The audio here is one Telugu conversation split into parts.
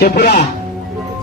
చెప్పురా.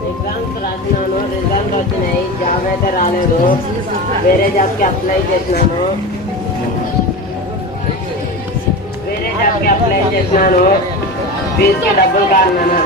ఎగ్జామ్స్ రాసినాను, రిజల్ట్ వచ్చినాయి, జాబ్ అయితే రాలేదు, వేరే జాబ్కి అప్లై చేసినాను, ఫీజుకి డబ్బులు కారణాను.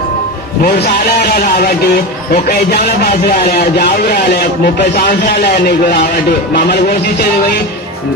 3 సార్లు కాబట్టి ఒక్క ఎగ్జామ్ లో పాస్ కాలే, జాబ్ రాలే, 30 సంవత్సరాలు నీకు కాబట్టి మమ్మల్ని పోషించేది పోయి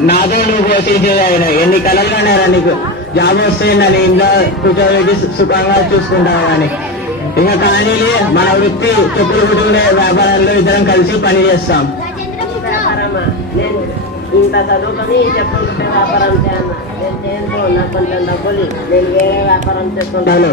నాతో నువ్వు పోషించేది అయినా ఎన్ని కళలు అన్నారా నీకు జాబ్ వస్తే నన్ను ఇంట్లో కూర్చోబెట్టి సుఖంగా చూసుకుంటావు. కానీ ఇంకా కానీ మన వృత్తి చెప్పులు కుట్టుకునే వ్యాపారాల్లో ఇద్దరం కలిసి పని చేస్తాం. నేను ఇంత చదువుకొని చెప్పులు కుట్టే వ్యాపారం చేయను, నేను చేయను, నాకు కొంచెం డబ్బులు నేను వేరే వ్యాపారం చేసుకుంటాను.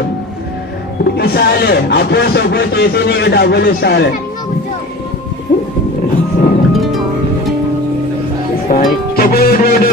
ఇస్తాలే, అప్పుడు సపోర్ట్ చేసి నీకు డబ్బులు ఇస్తాలే. చెప్పులు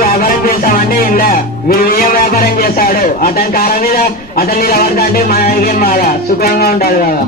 వ్యాపారం చేస్తామంటే ఇలా వీడు ఏం వ్యాపారం చేస్తాడు, అతని కారం మీద అతన్ని ఎవరికంటే మనకేం బాగా సుఖంగా ఉంటాడు కదా.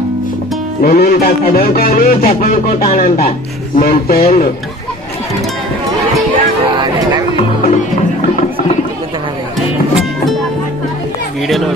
నేను ఇంత చదువుకొని చెప్పులు కుట్టానంట, నేను చేయను. వీడియోలో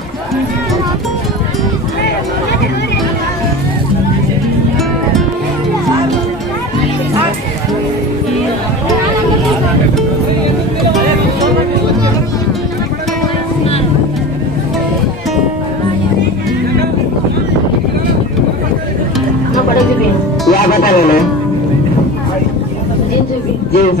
జీన్స్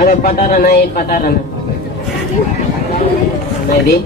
అదే పటారనా, ఏ పటారనా ఇది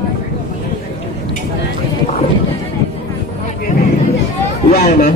ఇవాళనా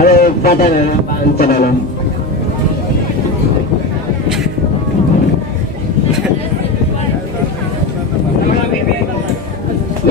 అదే పటానా పంచనా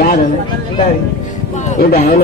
యాదనా ఇది ఆయన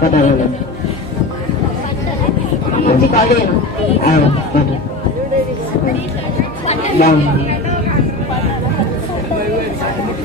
పటానా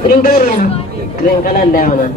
గ్రీన్ కలర్ లేవనా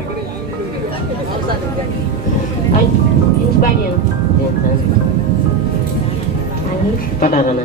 పటారనా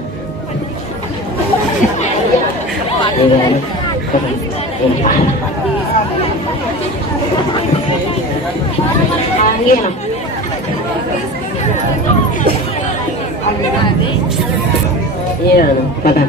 పటా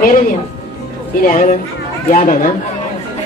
వేరేది ఇదే యాదనా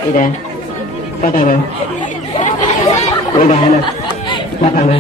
ఇదే పటానా ఇదేనా పటానా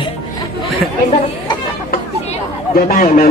జతానా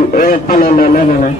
12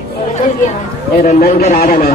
రెండానికి రాదనా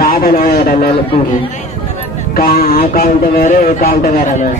రాదనా 2 అకౌంట్ వేరే అకౌంట్ వేరేనా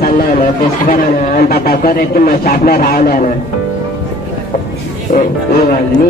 సన్నానా తీసుకోరానా అంత తక్కువ రేటు మా షాప్ లో రావాలేనా ఇవన్నీ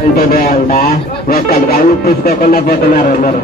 అంటే అంట ఒక్కటి కానీ తీసుకోకుండా పోతున్నారు అందరూ.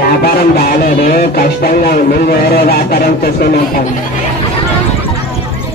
వ్యాపారం బాగాలేదు, కష్టంగా ఉంది, వేరే వ్యాపారం చేసుకున్నాం.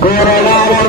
కూరగాయలు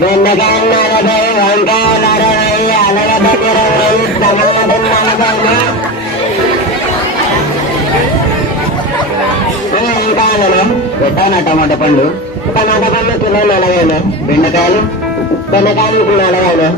బెండకాయ 40, వంకాయలు 60, అలగడ్డ 20, టమాటా 40. ఇంకా పెట్టానా టమాటా పండు, టమాటా పండు కిలో 40. బెండకాయలు 40.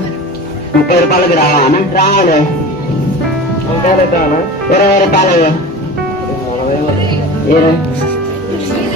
30 రూపాయలకి రావానా? రావాలి. వంకాయలు కావాలా? 20 రూపాయలు.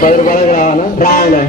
10 రూపాయలకి రావాలా? రావాలా?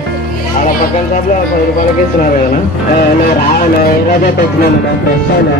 అలా పక్కన షాప్ లో 10 రూపాయలకి ఇస్తున్నారు కదా. నువ్వు రావనా ఈరోజే తెచ్చినాను నా ఫ్రెష్ అయినా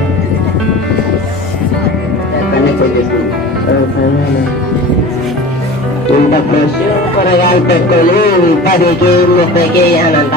ఇంత ఫ్రెష్ కూరగాయలు పెట్టుకొని 10కి 30కి అనంట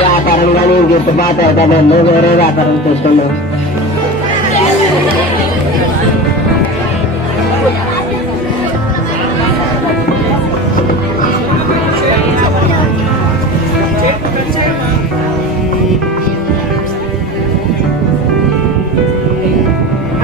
వ్యాపారం కానీ గిట్టుబాటు అవుతాను వేరే వ్యాపారం చూసుకున్నాం.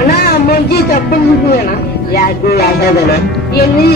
అన్నా మంచి చెప్పులు చూపినా యాదనా ఎన్ని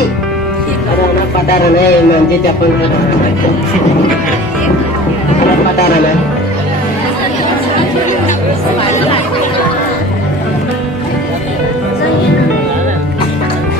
అదనా పటారనే మంచి చెప్పులు పటారనే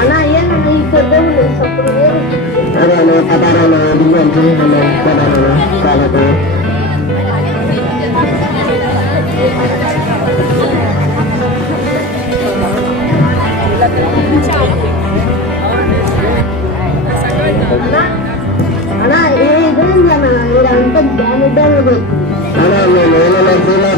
అన్నా ఏమన్నా ఈ పెద్దలు అదే పటారనే మంచి పటారనే కాలకు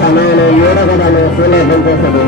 సమయం ఏడో కదా ఫీల్ అయిపోతుంది.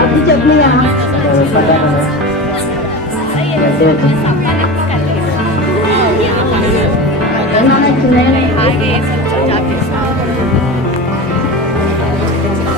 అది చెప్పి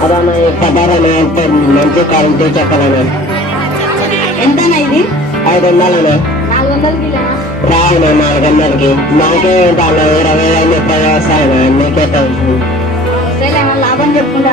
అదా పదారని ఎంత మంచి క్వాలిటీ చెప్పాలని. ఎంతనా ఇది? 500 రావునా 400కి మాకే దాని 20 వస్తాయనా నీకే లాభం చెప్పుకుంటా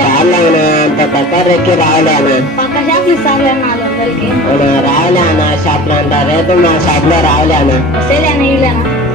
చాలా అంత తక్కువ రేట్కి రావులేనా రావులే అన్న షాప్ లో అంట రేపు మా షాప్ లో రావులేనా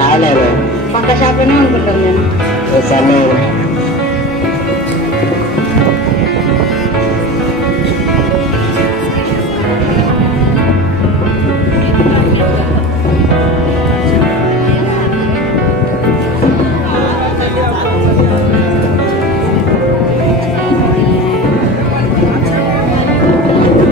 రావులేనా పక్క షాప్ లోనే అనుకుంటాను నేను. సరే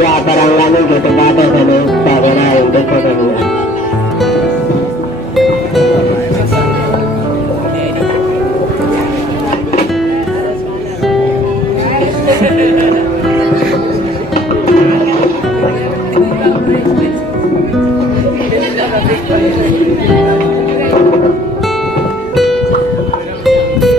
వ్యాపారంగానే గిట్టుబాటు అవుతాను సరేనా ఇంటికి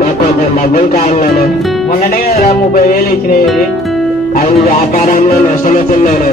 నాకు కొంచెం డబ్బులు కావాలి. మొన్ననే కదా 30,000 ఇచ్చినాయి. అది వ్యాపారంలో నష్టం వచ్చిందాను.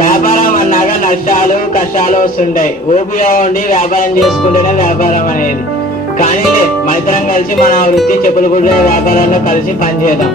వ్యాపారం అన్నాక నష్టాలు కష్టాలు వస్తుంటాయి. ఓపిక ఉండి వ్యాపారం చేసుకుంటేనే వ్యాపారం అనేది. కానీ మనిద్దరం కలిసి మన వృత్తి చెప్పులు కుట్టే వ్యాపారంలో కలిసి పనిచేద్దాం.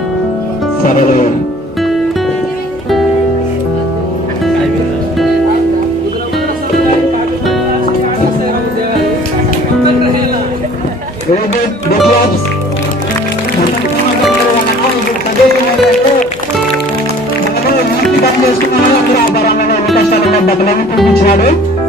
సరే చూపించినాడు.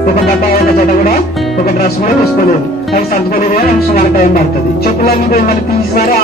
ఒక బట్ట ఒక జత కూడా ఒక డ్రెస్ కూడా తీసుకోలేదు. అది సంతకోలేదు సుమారు టైం పడుతుంది. చెప్పులన్నీ పోయి మళ్ళీ తీసినారు.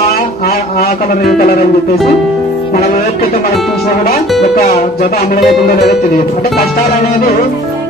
ఆ కలర్ ఏ కలర్ అని చెప్పేసి మనం ఏదైతే మనం చూసినా కూడా ఒక జత అమలవుతుందో లేదో తెలియదు. అంటే కష్టాలు అనేది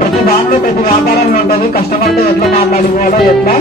ప్రతి దాంట్లో ప్రతి వ్యాపారంలో ఉంటుంది. కస్టమర్తో ఎట్లా మాట్లాడుకోవాలో ఎట్లా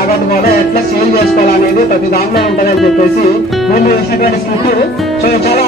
ఆగట్టుకోవాలో ఎట్లా సేల్ చేసుకోవాలనేది ప్రతి దాంట్లో ఉంటుంది అని చెప్పేసి వీళ్ళు వేసినటువంటి స్క్రిప్ట్ చాలా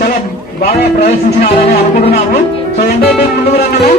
చాలా బాగా ప్రదర్శించినారని అనుకుంటున్నాము. సో ఎంతో ముందుకు రమ్మని